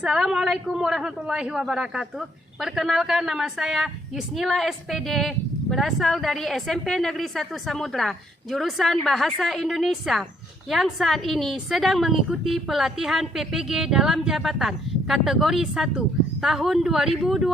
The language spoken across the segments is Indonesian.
Assalamualaikum warahmatullahi wabarakatuh. Perkenalkan, nama saya Yusnila SPD, berasal dari SMP Negeri 1 Samudra, jurusan Bahasa Indonesia, yang saat ini sedang mengikuti pelatihan PPG dalam jabatan kategori 1 tahun 2022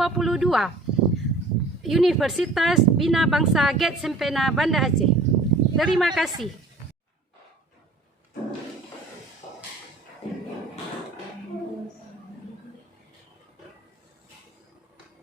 Universitas Bina Bangsa Get Sempena Banda Aceh. Terima kasih.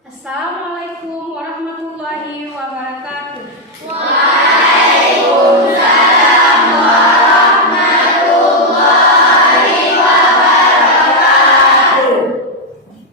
Assalamualaikum warahmatullahi wabarakatuh. Waalaikumsalam warahmatullahi wabarakatuh.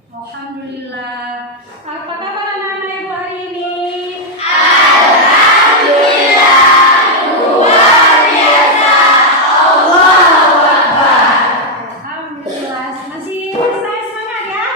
Alhamdulillah. Apa kabar anak-anak ibu hari ini? Alhamdulillah, luar biasa. Allahu Akbar. Alhamdulillah. Masih semangat ya?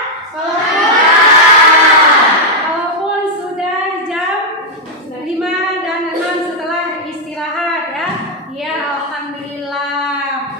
Walaupun sudah jam 5 dan 6 setelah istirahat ya. Ya, alhamdulillah.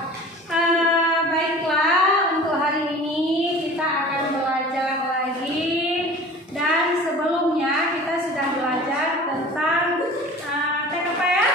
Baiklah, untuk hari ini kita akan belajar lagi, dan sebelumnya kita sudah belajar tentang teks apa ya?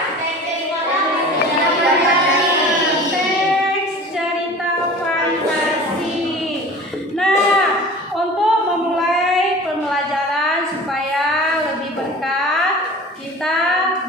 Teks cerita fantasi. Nah, untuk memulai pembelajaran supaya lebih berkah, kita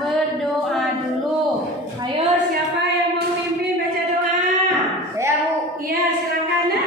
berdoa dulu. Ayo, siapa yang mau memimpin baca doa? Saya Bu. Iya, silakan ya.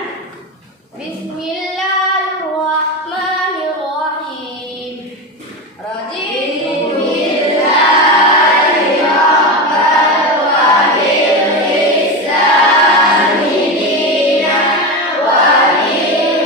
Bismillahirrahmanirrahim. Raditu billahi rabban wa bil islami dinan wa bi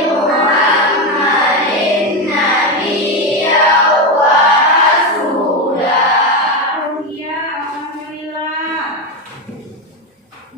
Muhammadin nabiyyan wa rasulah. Iya, alhamdulillah.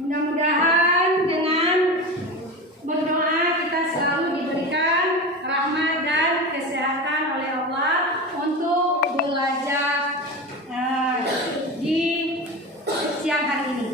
Mudah-mudahan dengan berdoa kita selalu diberikan rahmat dan kesehatan oleh Allah untuk belajar di siang hari ini.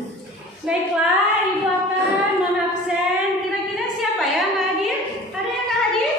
Baiklah, Ibu akan mengabsen. Kira-kira siapa ya nggak hadir? Ada yang nggak hadir?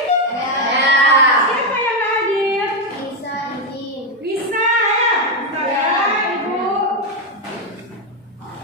Siapa yang nggak hadir? Bisa izin. Bisa ya? Bentar ya, Ibu.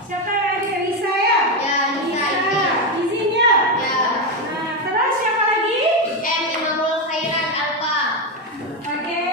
Siapa yang hadir? Bisa ya? Ya, bisa izin. Izin ya? Ya. Nah, terus siapa lagi? Imamul Khairat Alfa. Oke,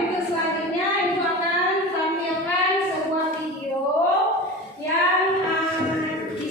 untuk selanjutnya Ibu akan tampilkan sebuah video yang di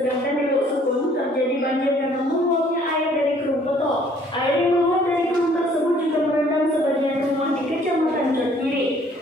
Sedangkan di Luk Sukun terjadi banjir karena meluapnya air dari Kerum Poto. Air yang meluap dari kerum tersebut juga merendam sebagian rumah di Kecamatan Jatiri.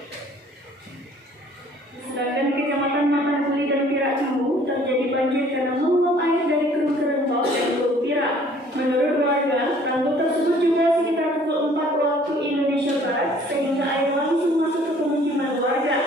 Sedangkan di Kecamatan Matanbuli dan Pirak Timur terjadi banjir karena meluap air dari Kerum Kerentau dan Kerum Pirak. Menurut warga, tanggul tersebut juga sekitar pukul 4 waktu Indonesia Barat sehingga air langsung masuk ke pemukiman warga.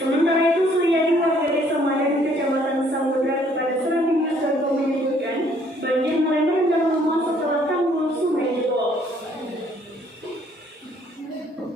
Sementara itu, Suryadi warga desa Madan Kecamatan Samudra kepada Serambi News.com menyebutkan banjir mulai merendam rumah setelah tanggul sungai jebol.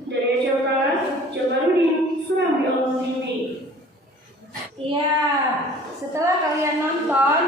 Dari Aceh Utara, Jabarudin, Serambi Online TV. Iya, setelah kalian nonton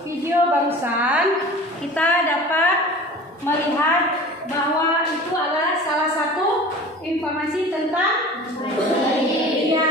video barusan, kita dapat melihat bahwa itu adalah salah satu informasi tentang iya,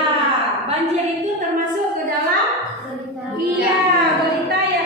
banjir itu termasuk ke dalam iya, berita ya.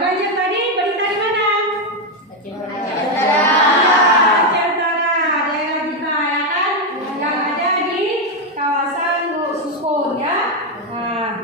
Banjir tadi berita di mana? Aceh Utara, daerah kita ya kan, yang ada di kawasan Luk Sukun ya.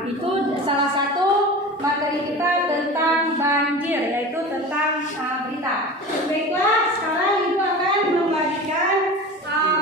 Itu salah satu materi kita tentang banjir, yaitu tentang berita. Baiklah, sekarang Ibu akan membagikan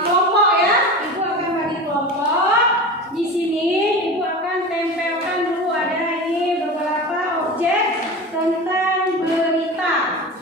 kelompok ya. Ibu akan bagi kelompok. Di sini Ibu akan tempelkan dulu ada ini beberapa objek tentang berita.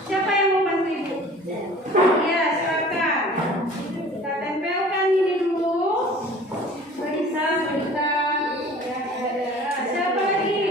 Siapa yang mau bantu Ibu? Ya, silakan. Kita tempelkan ini dulu. Berita. Siapa lagi?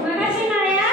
Makasih Naya.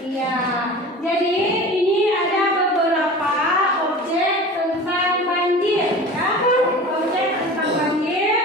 Iya, jadi ini ada beberapa objek tentang banjir ya. Objek tentang banjir.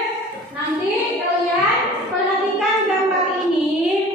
Nanti kalian perhatikan gambar ini,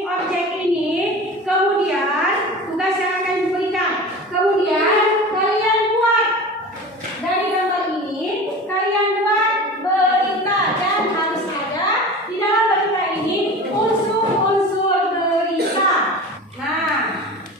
objek ini, kemudian tugas yang akan diberikan. Kemudian kalian buat dari gambar ini, kalian buat berita dan harus ada di dalam berita ini unsur-unsur berita. Nah,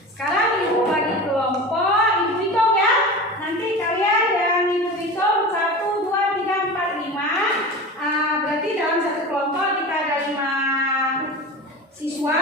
sekarang Ibu bagi kelompok, Ibu hitung ya. Nanti kalian yang Ibu hitung 1, 2, 3, 4, 5. Berarti dalam satu kelompok kita ada 5 siswa.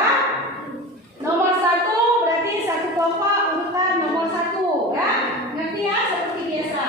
Nomor 1 berarti satu kelompok urutan nomor 1 ya. Ngerti ya, seperti biasa.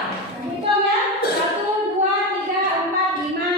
Hitung ya. 1, 2, 3, 4, 5.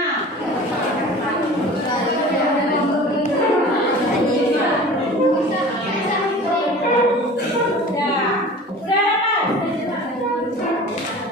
Udah dapat?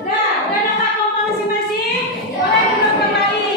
Udah dapat kelompok masing-masing? Boleh duduk kembali.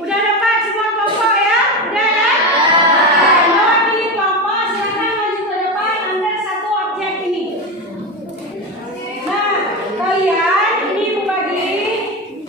Udah dapat semua kelompok ya? Udah ya? Mau pilih kelompok, silakan maju ke depan, ambil satu objek ini. Nah, kalian ini Ibu bagi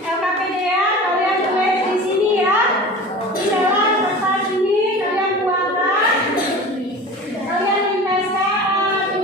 LKPD ya, kalian tulis di sini ya. Di dalam kertas ini kalian buatkan, kalian tuliskan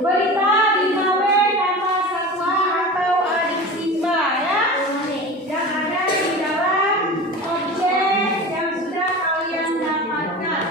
berita di KW tanpa satwa atau adik Simba ya, yang ada di dalam objek yang sudah kalian dapatkan.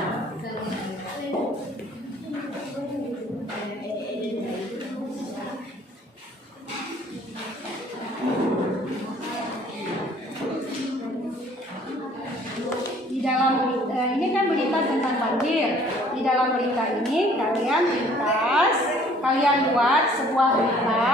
Di dalam berita ini kan berita tentang banjir. Di dalam berita ini kalian ringkas, kalian buat sebuah berita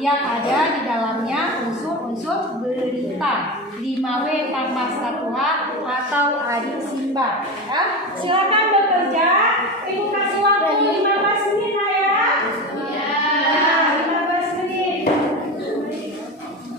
yang ada di dalamnya unsur-unsur berita 5W tambah 1H atau adik Simba ya. Silakan bekerja. Ibu kasih waktu 15 menit ya. Ya, 15 menit.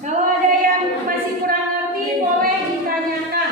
Kalau ada yang masih kurang ngerti boleh ditanyakan.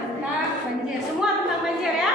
tentang banjir. Semua tentang banjir ya.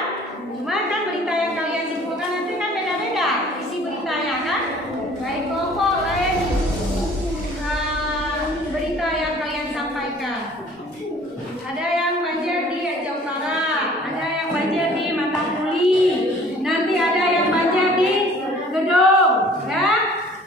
Cuma kan berita yang kalian simpulkan nanti kan beda-beda isi beritanya kan. Baik kelompok lain berita yang kalian sampaikan. Ada yang banjir di Aceh Utara, ada yang banjir di Matangkuli, nanti ada yang banjir di Gedong, ya,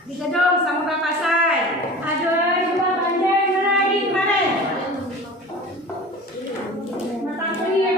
di Gedong Samudra Pasai. Ada juga banjir di kemarin. Matangkuli ya.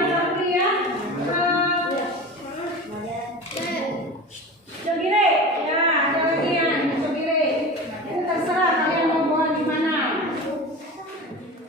Jogire, ya, ada lagi yang Jogire. Itu terserah kalian mau bawa di mana.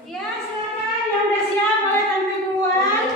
Ya, silakan yang udah siap boleh tampil duluan.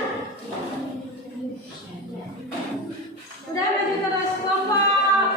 Udah maju terus kelompok.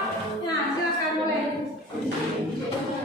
Nah, silakan boleh.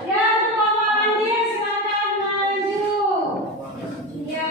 Ya, untuk kelompok banjir silakan maju. Ya.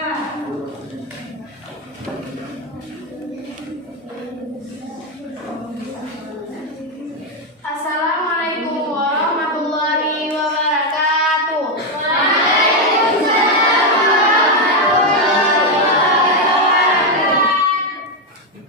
Assalamualaikum warahmatullahi wabarakatuh.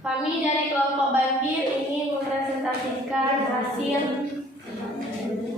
Kami dari kelompok banjir ingin mempresentasikan hasil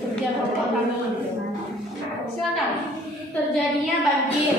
kerja kelompok kami. Silakan. Terjadinya banjir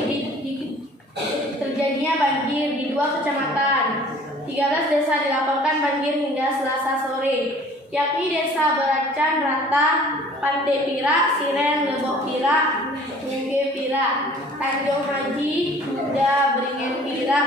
di 2 kecamatan. 13 desa dilaporkan banjir hingga Selasa sore, yakni Desa Beracan Rata, Pantai Pira, Siren, Lebok Pira, Muge Pira, Tanjung Haji, Muda, Beringin Pira,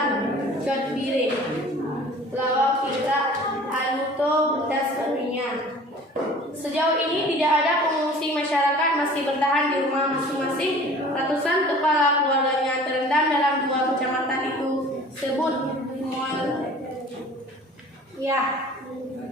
Cotbire, Lawa Pira, Anuto, Das Keringan. Sejauh ini tidak ada pengungsi, masyarakat masih bertahan di rumah masing-masing. Ratusan kepala keluarganya terendam dalam 2 kecamatan itu sebut Ya,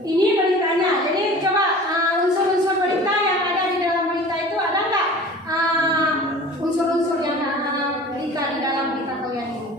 ini beritanya. Jadi coba unsur-unsur berita yang ada di dalam berita itu ada nggak unsur-unsur yang berita di dalam berita kalian ini?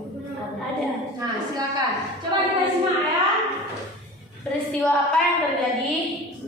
ada. Nah, silakan. Coba kita simak ya. Peristiwa apa yang terjadi?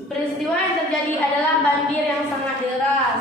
Peristiwa yang terjadi adalah banjir yang sangat deras.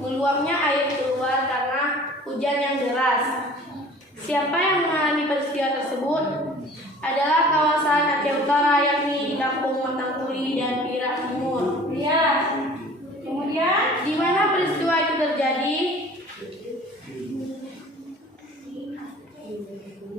Meluapnya air keluar karena hujan yang deras. Siapa yang mengalami peristiwa tersebut? Adalah kawasan Aceh Utara, yakni di Kampung Matangkuli dan Pira Timur. Ya. Kemudian Di mana peristiwa itu terjadi?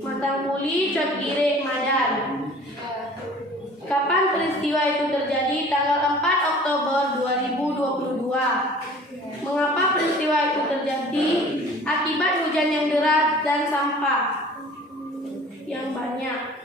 Matangkuli, Cotgire, Madan. Kapan peristiwa itu terjadi? Tanggal 4 Oktober 2022. Mengapa peristiwa itu terjadi? Akibat hujan yang deras dan sampah yang banyak.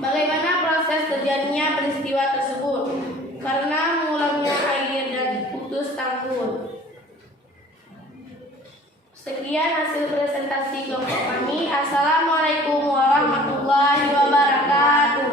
Bagaimana proses terjadinya peristiwa tersebut? Karena mengulangnya air dan putus tanggul. Sekian hasil presentasi kelompok kami. Assalamualaikum warahmatullahi wabarakatuh.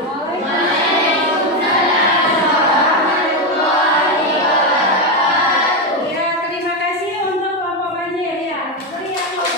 ya, terima kasih untuk kelompok banjir ya. Beri aplaus.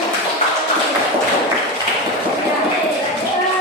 Ya.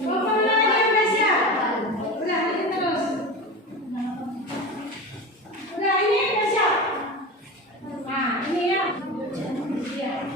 Kelompok lagi udah siap. Udah, lanjut terus. Udah, ini udah siap. Nah, ini ya. Ya.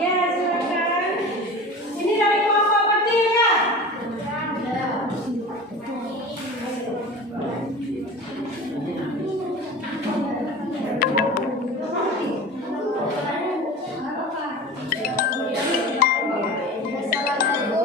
Ya, silakan. Ini dari kelompok petir ya. Assalamualaikum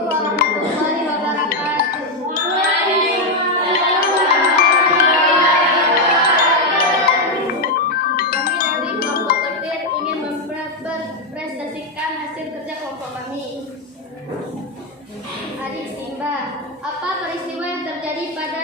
warahmatullahi wabarakatuh. Kami dari kelompok petir ingin mempresentasikan hasil kerja kelompok kami. Adik Simba, apa peristiwa yang terjadi pada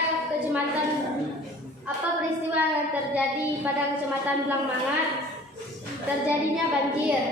Kecamatan Blangmangat? Terjadinya banjir.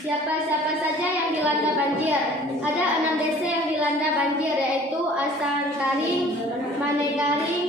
Siapa-siapa saja yang dilanda banjir? Ada 6 desa yang dilanda banjir, yaitu Asan Karing, Manegaring,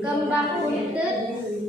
Kembang Kultut,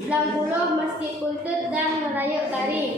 Blangkuloh, Masjid Kultut, dan Raya Karing.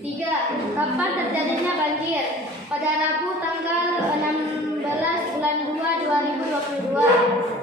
3. Kapan terjadinya banjir? Pada Rabu tanggal 16 bulan 2 2022.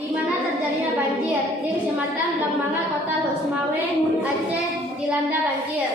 Di mana terjadinya banjir? Di Kecamatan Blangmangat, Kota Lok Sumawe, Aceh, dilanda banjir.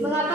Mengapa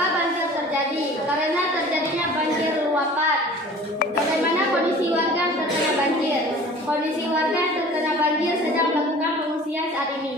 saat ini.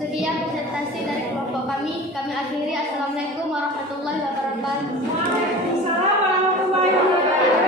Sekian presentasi dari kelompok kami akhiri. Assalamualaikum warahmatullahi wabarakatuh. Waalaikumsalam warahmatullahi wabarakatuh.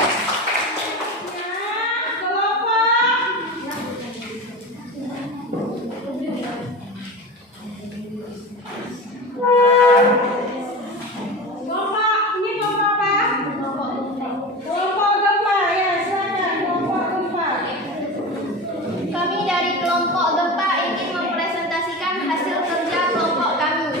Kami dari kelompok gempa ingin mempresentasikan hasil kerja kelompok kami.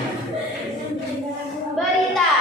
Berita,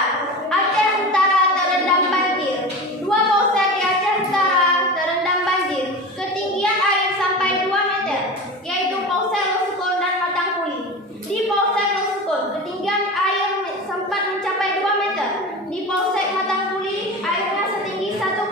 Aceh Utara terendam banjir. 2 polsek di Aceh Utara terendam banjir. Ketinggian air sampai 2 meter, yaitu Polsek Losukon dan Matangkuli. Di Polsek Losukon, ketinggian air sempat mencapai 2 meter. Di Polsek Matangkuli, airnya setinggi 1,5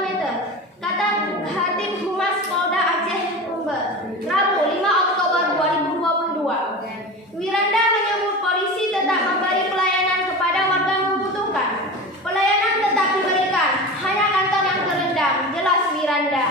meter. Kata Khatib Humas Polda Aceh Sumber, Rabu 5 Oktober 2022. Wiranda menyebut polisi tetap memberi pelayanan kepada warga yang membutuhkan. Pelayanan tetap diberikan, hanya kantor yang terendam, jelas Wiranda.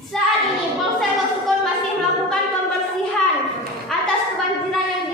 Saat ini Polsek Losukon masih melakukan pembersihan atas kebanjiran yang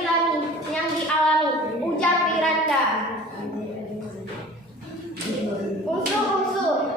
dialami, ujar Wiranda. Unsur-unsur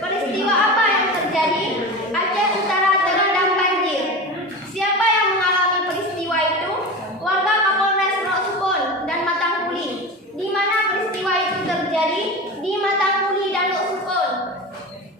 peristiwa apa yang terjadi? Aceh Utara terendam banjir. Siapa yang mengalami peristiwa itu? Warga Kapolres Losukon dan Matangkuli. Di mana peristiwa itu terjadi? Di Matangkuli dan Losukon.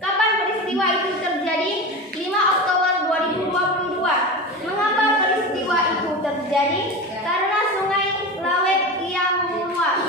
Kapan peristiwa itu terjadi? 5 Oktober 2022. Mengapa peristiwa itu terjadi? Karena Sungai Lawet yang meluap.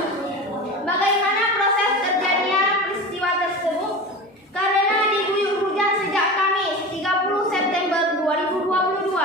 Bagaimana proses terjadinya peristiwa tersebut? Karena diguyur hujan sejak Kamis 30 September 2022.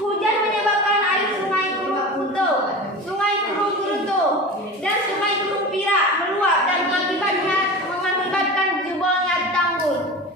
Hujan menyebabkan air Sungai Kurung Kuto, Sungai Kurung Kuruto, dan Sungai Kurung Pirak meluap dan mengakibatkan jebolnya tanggul.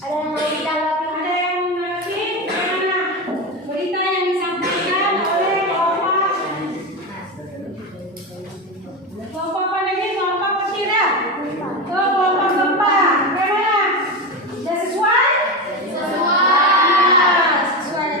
Ada yang mau ditanggapi? Ada yang lagi? Bagaimana berita yang disampaikan oleh kelompok apa lagi? Kelompok kecil ya? Kelompok gempa. Bagaimana? Sudah sesuai? Sesuai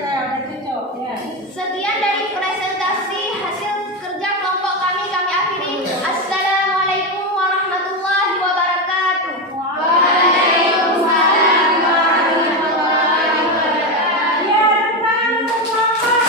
ya, udah cocok ya. Sekian dari presentasi hasil kerja kelompok kami akhiri. Assalamualaikum warahmatullahi wabarakatuh. Waalaikumsalam warahmatullahi wabarakatuh. Ya, tangan untuk kelompok.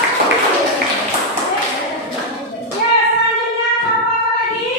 Ya, selanjutnya kelompok apa lagi?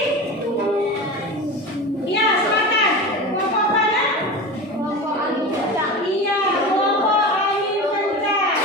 Ya, silakan. Kelompok mana? Kelompok Angin Kencang. Iya, kelompok angin kencang.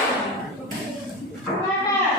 Silakan.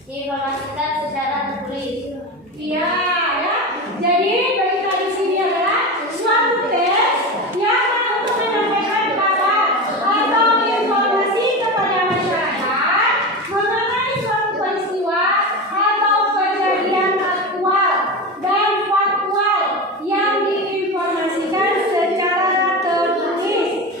diinformasikan secara tertulis. Iya, ya. Jadi berita di sini adalah suatu tes yang untuk menyampaikan kabar atau informasi kepada masyarakat mengenai suatu peristiwa atau kejadian aktual dan faktual yang diinformasikan secara tertulis.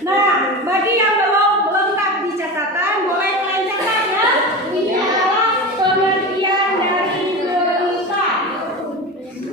Nah, bagi yang belum lengkap di catatan, boleh kalian catat ya. Ini adalah pengertian dari berita.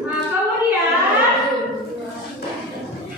Nah, kemudian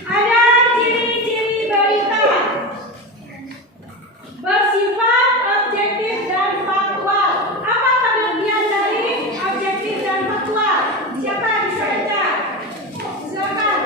ada ciri-ciri berita. Bersifat objektif dan faktual. Apa pengertian dari objektif dan faktual? Siapa yang bisa baca? Silakan.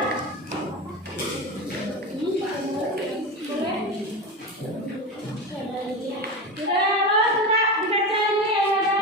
Sudah dibaca ini yang ada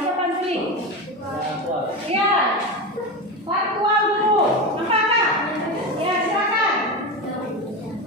papan klik. Ya, faktual dulu. Apakah? Ya, silakan.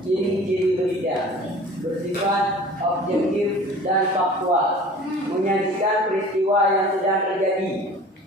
Ciri-ciri berita bersifat objektif dan faktual, menyajikan peristiwa yang sedang terjadi,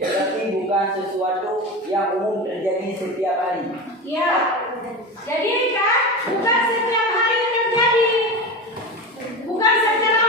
tetapi bukan sesuatu yang umum terjadi setiap hari. Ya, jadi kan bukan setiap hari terjadi, bukan secara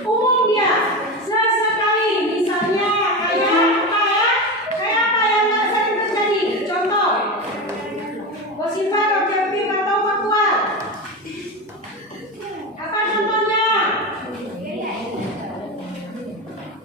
umum dia, sesekali. Misalnya kayak apa ya? Kayak apa yang nggak sering terjadi? Contoh, bersifat objektif atau faktual. Apa contohnya?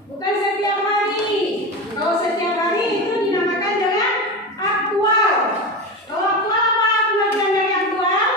Bukan setiap hari. Kalau setiap hari itu dinamakan dengan aktual. Kalau aktual apa pengertian dari aktual?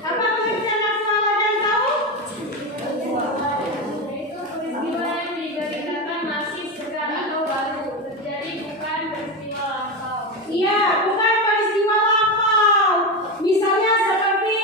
Apa pengertian aktual, ada yang tahu? Yaitu peristiwa yang diberitakan masih segar atau baru terjadi, bukan peristiwa lampau. Iya, bukan peristiwa lampau. Misalnya seperti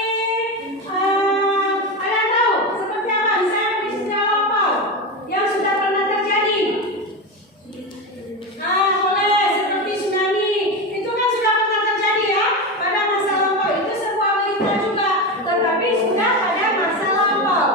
ada yang tahu? Seperti apa? Misalnya peristiwa lampau yang sudah pernah terjadi. Nah, boleh seperti tsunami. Itu kan sudah pernah terjadi ya pada masa lampau. Itu sebuah berita juga, tetapi sudah pada masa lampau.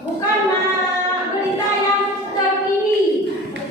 Bukan berita yang terkini,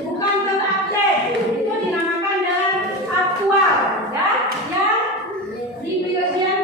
bukan terupdate. Itu dinamakan dengan aktual, ya, yang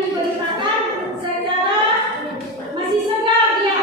diberitakan secara masih segar dia,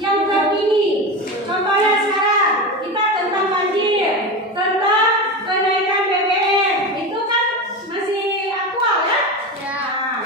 yang terkini. Contohnya sekarang kita tentang banjir, tentang kenaikan BBM, itu kan masih aktual ya. Ya. Nah,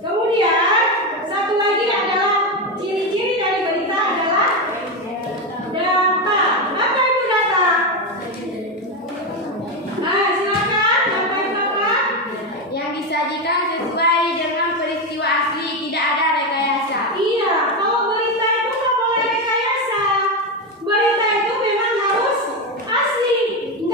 kemudian satu lagi adalah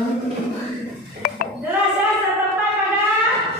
Deras ya, setempat pada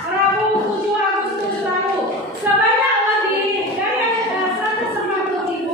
Rabu 7 Agustus lalu. Sebanyak lebih dari 190.000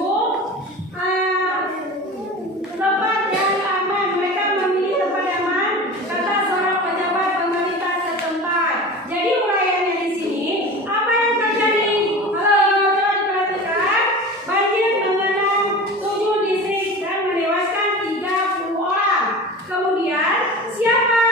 tempat yang aman. Mereka memilih tempat aman, kata seorang pejabat pemerintah setempat. Jadi uraiannya di sini, apa yang terjadi? Kalau teman-teman perhatikan, banjir mengenang 7 distrik dan menewaskan 30 orang. Kemudian siapa?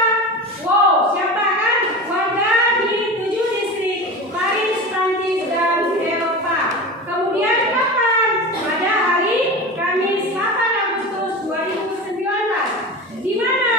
Wow, siapa kan? Warga di 7 distrik Paris, Prancis, dan Eropa. Kemudian kapan? Pada hari Kamis 8 Agustus 2019. Di mana?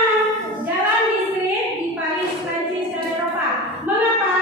Jalan distrik di Paris, Prancis, dan Eropa. Mengapa?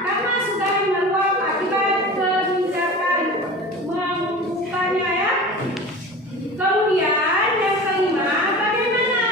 Karena sudah meluap akibat kebijakan membukanya ya. Kemudian yang kelima, bagaimana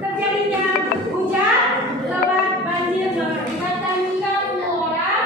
terjadinya hujan lebat banjir mengakibatkan 30 orang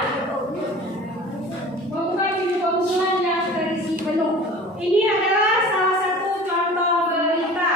membuka pintu bangunan yang terisi penuh. Ini adalah salah satu contoh berita.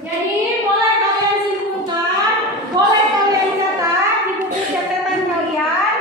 Jadi boleh kalian simpulkan, boleh kalian catat di buku catatan kalian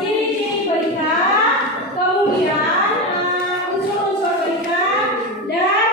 ciri-ciri berita, kemudian unsur-unsur berita, dan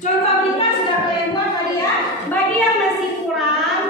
contoh berita sudah kalian buat tadi ya. Bagi yang masih kurang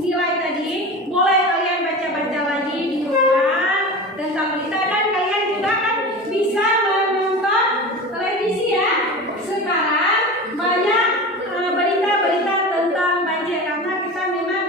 nilai tadi, boleh kalian baca-baca lagi di rumah tentang berita, dan kalian juga kan bisa menonton televisi ya. Sekarang banyak berita-berita tentang banjir karena kita memang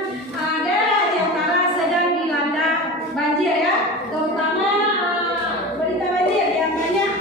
daerah Jakarta sedang dilanda banjir ya, terutama berita banjir yang banyak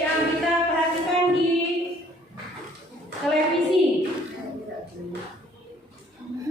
yang kita perhatikan di televisi.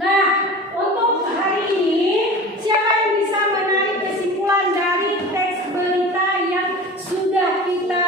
Nah, untuk hari ini siapa yang bisa menarik kesimpulan dari teks berita yang sudah kita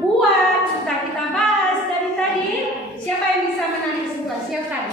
buat, sudah kita bahas dari tadi? Siapa yang bisa menarik kesimpulan? Silakan.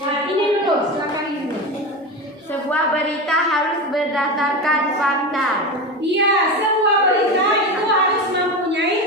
Nah, ini dulu, silakan ini dulu. Sebuah berita harus berdasarkan fakta. Iya, sebuah berita itu harus mempunyai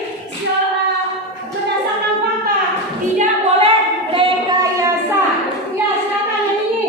berdasarkan fakta, tidak boleh rekayasa. Ya, silakan yang ini.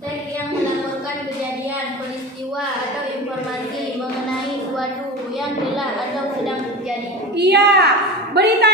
Teks yang melaporkan kejadian, peristiwa, atau informasi mengenai suatu yang telah atau sedang terjadi. Iya, berita